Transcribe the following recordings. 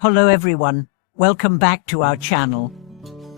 Hello everyone, welcome back to our channel.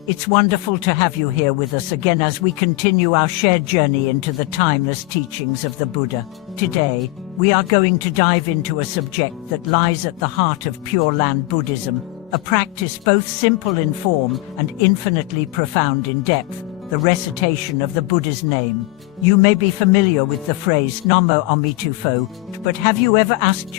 It's wonderful to have you here with us again as we continue our shared journey into the timeless teachings of the Buddha. Today, we are going to dive into a subject that lies at the heart of Pure Land Buddhism, a practice both simple in form and infinitely profound in depth, the recitation of the Buddha's name. You may be familiar with the phrase Namo Amitufo, but have you ever asked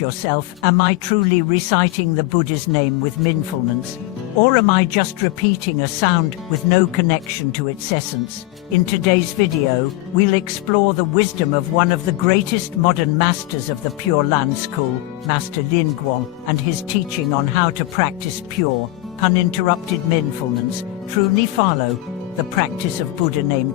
yourself, am I truly reciting the Buddha's name with mindfulness? Or am I just repeating a sound with no connection to its essence? In today's video, we'll explore the wisdom of one of the greatest modern masters of the Pure Land school, Master Guang, and his teaching on how to practice pure, uninterrupted mindfulness, truly follow the practice of Buddha name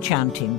chanting.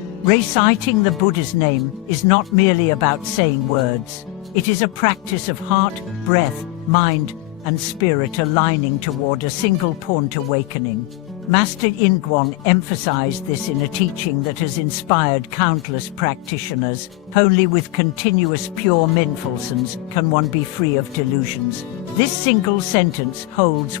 Reciting the Buddha's name is not merely about saying words. It is a practice of heart, breath, mind, and spirit aligning toward a single point awakening. Master Guang emphasized this in a teaching that has inspired countless practitioners. Only with continuous pure mindfulness can one be free of delusions. This single sentence holds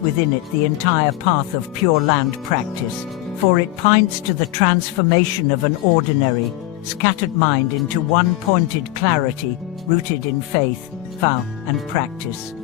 within it the entire path of Pure Land practice, for it points to the transformation of an ordinary, scattered mind into one-pointed clarity, rooted in faith, vow, and practice.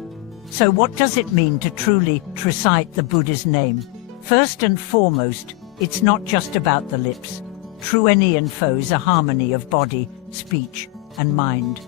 So what does it mean to truly recite the Buddha's name? First and foremost, it's not just about the lips. True Nianfo is a harmony of body, speech, and mind.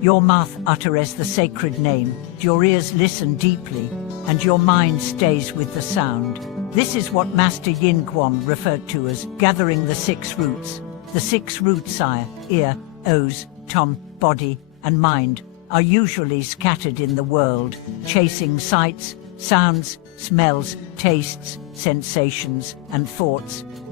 Your mouth utters the sacred name, your ears listen deeply, and your mind stays with the sound. This is what Master Guang referred to as gathering the six roots. The six roots are ear, nose, tongue, body, and mind, are usually scattered in the world, chasing sights, sounds, smells, tastes, sensations, and thoughts.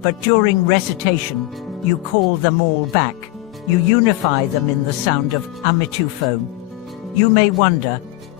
But during recitation, you call them all back. You unify them in the sound of Amitufo. You may wonder,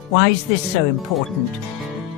why is this so important?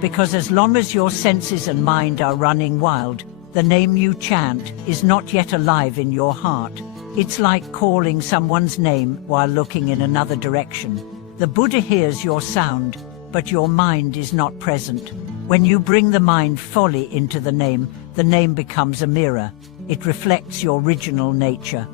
Because as long as your senses and mind are running wild, the name you chant is not yet alive in your heart. It's like calling someone's name while looking in another direction. The Buddha hears your sound, but your mind is not present. When you bring the mind fully into the name becomes a mirror. It reflects your original nature.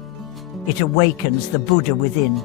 It awakens the Buddha within.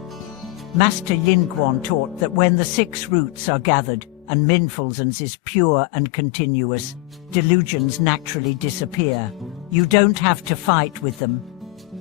Master Guang taught that when the six roots are gathered, and mindfulness is pure and continuous, delusions naturally disappear. You don't have to fight with them.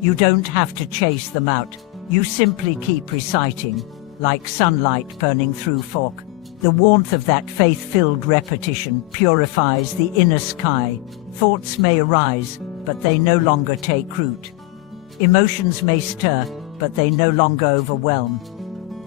You don't have to chase them out. You simply keep reciting, like sunlight burning through fog. The warmth of that faith-filled repetition purifies the inner sky. Thoughts may arise, but they no longer take root. Emotions may stir, but they no longer overwhelm.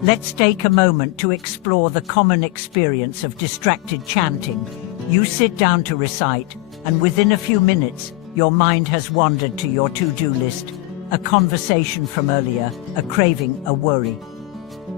Let's take a moment to explore the common experience of distracted chanting. You sit down to recite, and within a few minutes, your mind has wandered to your to-do list, a conversation from earlier, a craving, a worry.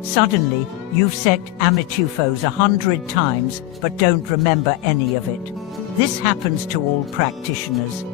Suddenly, you've said Amitufos 100 times, but don't remember any of it. This happens to all practitioners.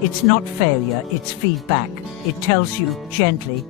It's not failure, it's feedback. It tells you, gently,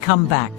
come back.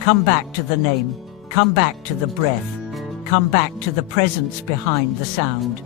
Come back to the name, come back to the breath, come back to the presence behind the sound.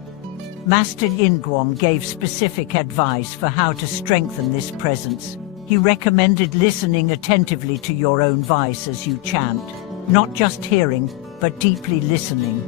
Master Guang gave specific advice for how to strengthen this presence. He recommended listening attentively to your own voice as you chant, not just hearing, but deeply listening.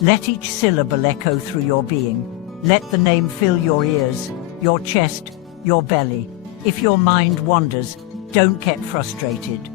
Let each syllable echo through your being. Let the name fill your ears, your chest, your belly. If your mind wanders, don't get frustrated.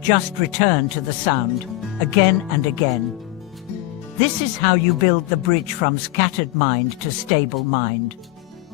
Just return to the sound, again and again. This is how you build the bridge from scattered mind to stable mind.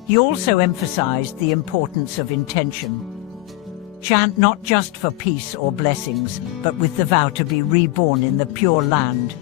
He also emphasized the importance of intention. Chant not just for peace or blessings, but with the vow to be reborn in the Pure Land,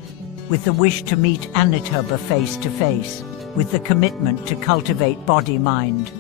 with the wish to meet Amitabha face to face, with the commitment to cultivate body-mind.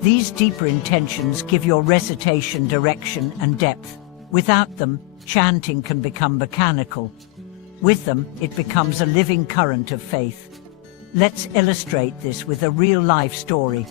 These deeper intentions give your recitation direction and depth. Without them, chanting can become mechanical. With them, it becomes a living current of faith. Let's illustrate this with a real-life story.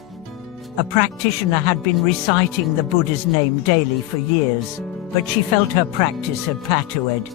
A practitioner had been reciting the Buddha's name daily for years, but she felt her practice had plateaued.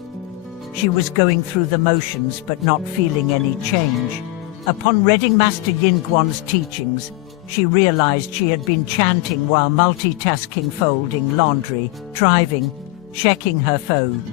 She was going through the motions but not feeling any change. Upon reading Master Yin Guang's teachings, she realized she had been chanting while multitasking, folding laundry, driving, checking her phone.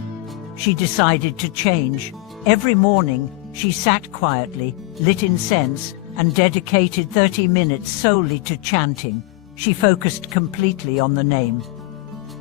She decided to change. Every morning, she sat quietly, lit incense, and dedicated 30 minutes solely to chanting. She focused completely on the name.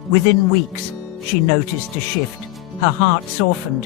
Within weeks, she noticed a shift. Her heart softened,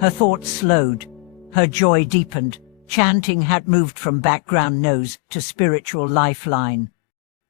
her thoughts slowed, her joy deepened. Chanting had moved from background noise to spiritual lifeline.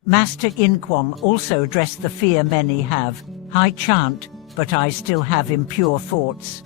Master Yin Guang also addressed the fear many have. I chant, but I still have impure thoughts.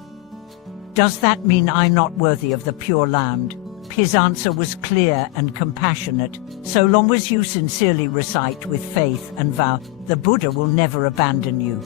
Does that mean I'm not worthy of the Pure Land? His answer was clear and compassionate. So long as you sincerely recite with faith and vow, the Buddha will never abandon you.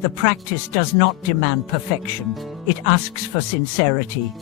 The practice does not demand perfection. It asks for sincerity.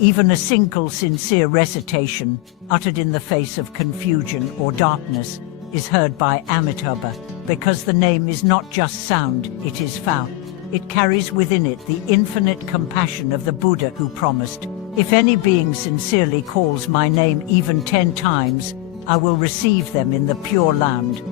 Even a single sincere recitation, uttered in the face of confusion or darkness, is heard by Amitabha, because the name is not just sound, it is vow. It carries within it the infinite compassion of the Buddha who promised, "If any being sincerely calls my name even 10 times, I will receive them in the Pure Land."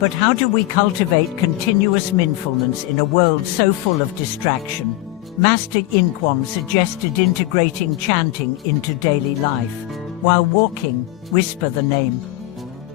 But how do we cultivate continuous mindfulness in a world so full of distraction? Master Yin Guang suggested integrating chanting into daily life. While walking, whisper the name.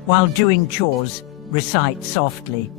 While doing chores, recite softly.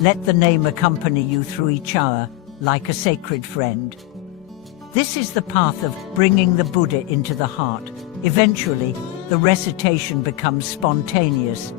Let the name accompany you through each hour, like a sacred friend. This is the path of bringing the Buddha into the heart. Eventually, the recitation becomes spontaneous.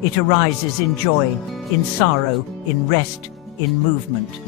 It arises in joy, in sorrow, in rest, in movement.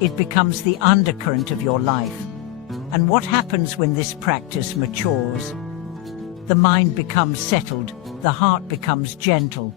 It becomes the undercurrent of your life. And what happens when this practice matures? The mind becomes settled, the heart becomes gentle.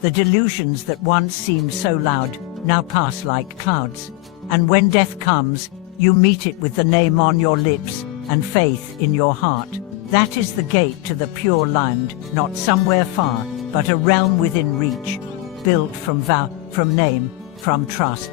The delusions that once seemed so loud now pass like clouds. And when death comes, you meet it with the name on your lips and faith in your heart. That is the gate to the Pure Land, not somewhere far, but a realm within reach, built from vow, from name, from trust.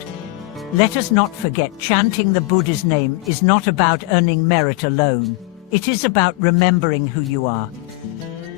Let us not forget, chanting the Buddha's name is not about earning merit alone. It is about remembering who you are.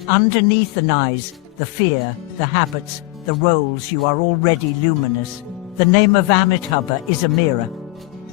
Underneath the noise, the fear, the habits, the roles, you are already luminous. The name of Amitabha is a mirror.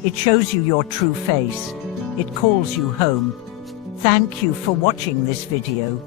It shows you your true face. It calls you home. Thank you for watching this video.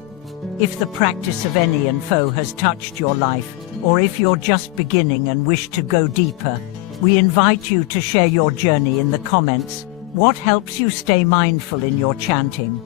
If the practice of any info has touched your life, or if you're just beginning and wish to go deeper, we invite you to share your journey in the comments. What helps you stay mindful in your chanting?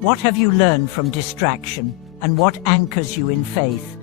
What have you learned from distraction, and what anchors you in faith?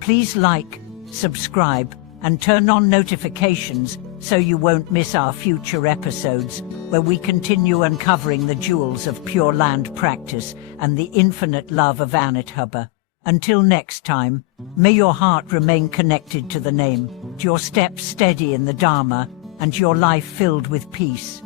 Please like, subscribe, and turn on notifications so you won't miss our future episodes, where we continue uncovering the jewels of Pure Land practice and the infinite love of Amitabha. Until next time, may your heart remain connected to the name, your steps steady in the Dharma, and your life filled with peace.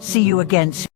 See you again soon.